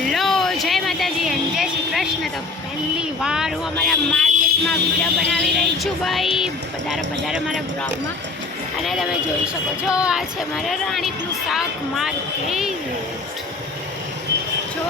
Hello, જય માતાજી અને જય શ્રી કૃષ્ણ. તો પહેલી વાર હું અમારા માર્કેટમાં વિડીયો બનાવી રહી છું ભાઈ. પધારો મારા બ્લોગમાં. અને તમે જોઈ શકો છો, આ છે મારા રાણીપનું શાક માર્કેટ. જો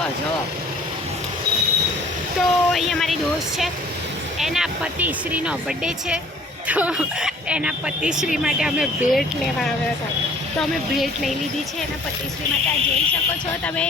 તો અહીંયા મારી દોસ્ત છે, એના પતિશ્રીનો બર્થડે છે. તો એના પતિશ્રી માટે અમે ભેટ લેવા આવ્યા હતા. તો અમે ભેટ લઈ લીધી છે એના પતિશ્રી માટે. આ જોઈ શકો છો તમે.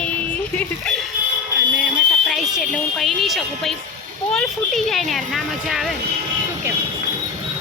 અને એમાં સરપ્રાઈઝ છે એટલે હું કહી નહીં શકું, પછી પોલ ફૂટી જાય ને યાર, ના મજા આવે ને, શું કહેવું.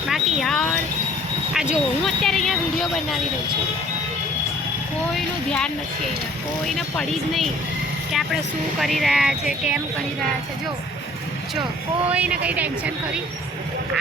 બાકી યાર આ જો હું અત્યારે અહીંયા વિડીયો બનાવી રહી છું, કોઈનું ધ્યાન નથી અહીંયા, કોઈને પડી જ નહીં કે આપણે શું કરી રહ્યા છે, કેમ કરી રહ્યા છે. જો કોઈને કંઈ ટેન્શન ખરી,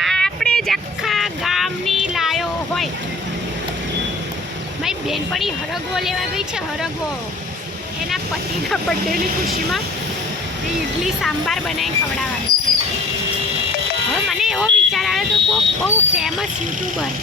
આપણે જ આખા ગામની લાયો હોય. મારી બેનપણી હરગવો લેવા ગઈ છે, હરગવો એના પતિના બર્થડેની ખુશીમાં ઇડલી સાંભાર બનાવીને ખવડાવવાનું છે. હવે મને એવો વિચાર આવ્યો તો કોઈક બહુ ફેમસ યુટ્યુબર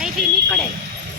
અહીંથી નીકળે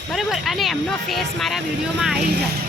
બરાબર, અને એમનો ફેસ મારા વિડીયોમાં આવી જાય,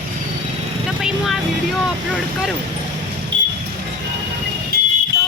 તો પછી હું આ વિડીયો અપલોડ કરું તો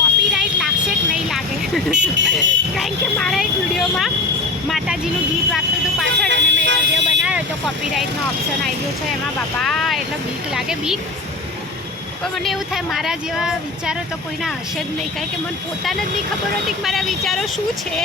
કોપીરાઇટ લાગશે કે નહીં લાગે. કારણ કે મારા એક વિડીયોમાં માતાજીનું ગીત વાગતું હતું પાછળ, અને મેં વિડીયો બનાવ્યો તો કોપીરાઇટનો ઓપ્શન આવી ગયો છે એમાં. બાપા એટલે બીક લાગે, બીક. પણ મને એવું થાય મારા જેવા વિચારો તો કોઈના હશે જ નહીં, કારણ કે મને પોતાને જ નહીં ખબર હતી કે મારા વિચારો શું છે.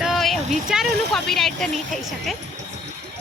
તો એ વિચારોનું કોપીરાઇટ તો નહીં થઈ શકે,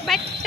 બટ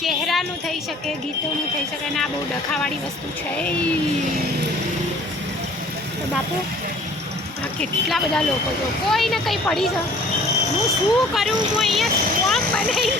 ચહેરાનું થઈ શકે, ગીતોનું થઈ શકે. ને આ બહુ ડખાવાળી વસ્તુ છે. તો બાપુ આ કેટલા બધા લોકો જો કોઈને કંઈ પડી છે, હું શું કરું. હું અહીંયા બોમ્બ બનાવી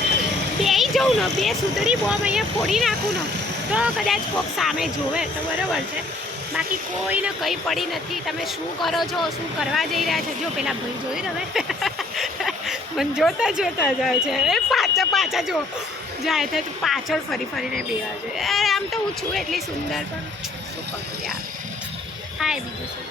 બેસી જાઉં ને, 2 સુતળી બોમ્બ અહીંયા ફોડી નાખું ને, તો કદાચ કોઈક સામે જોવે તો બરાબર છે. બાકી કોઈને કંઈ પડી નથી. તમે શું કરો છો, શું કરવા જઈ રહ્યા છો. જો પેલા ભાઈ જોયું તમે, મને જોતા જાય છે. એ પાછા જો જાય તો પાછળ ફરીને બેવા જોઈએ. અરે આમ તો હું છું એટલી સુંદર, પણ શું કરું યાર. હા, એ બીજું શું.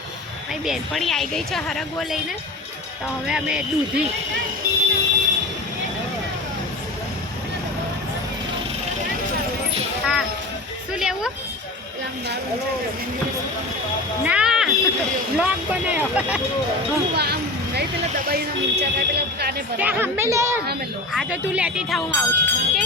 મારી બેનપણી આવી ગઈ છે હરગવો લઈને, તો હવે અમે દૂધી હા શું લેવું ના બ્લોગ બનાવ્યો. આ તો તું લેતી થાવ, હું આવું છું. ઓકે,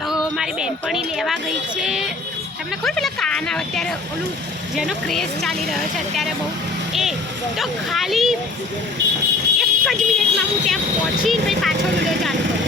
તો મારી બેનપણી લેવા ગઈ છે. તમને ખબર પેલા કાન આવે અત્યારે, ઓલું જેનો ક્રેઝ ચાલી રહ્યો છે અત્યારે બહુ, એ તો ખાલી 1 જ મિનિટમાં હું ત્યાં પહોંચી પછી પાછો વિડીયો ચાલુ કરું.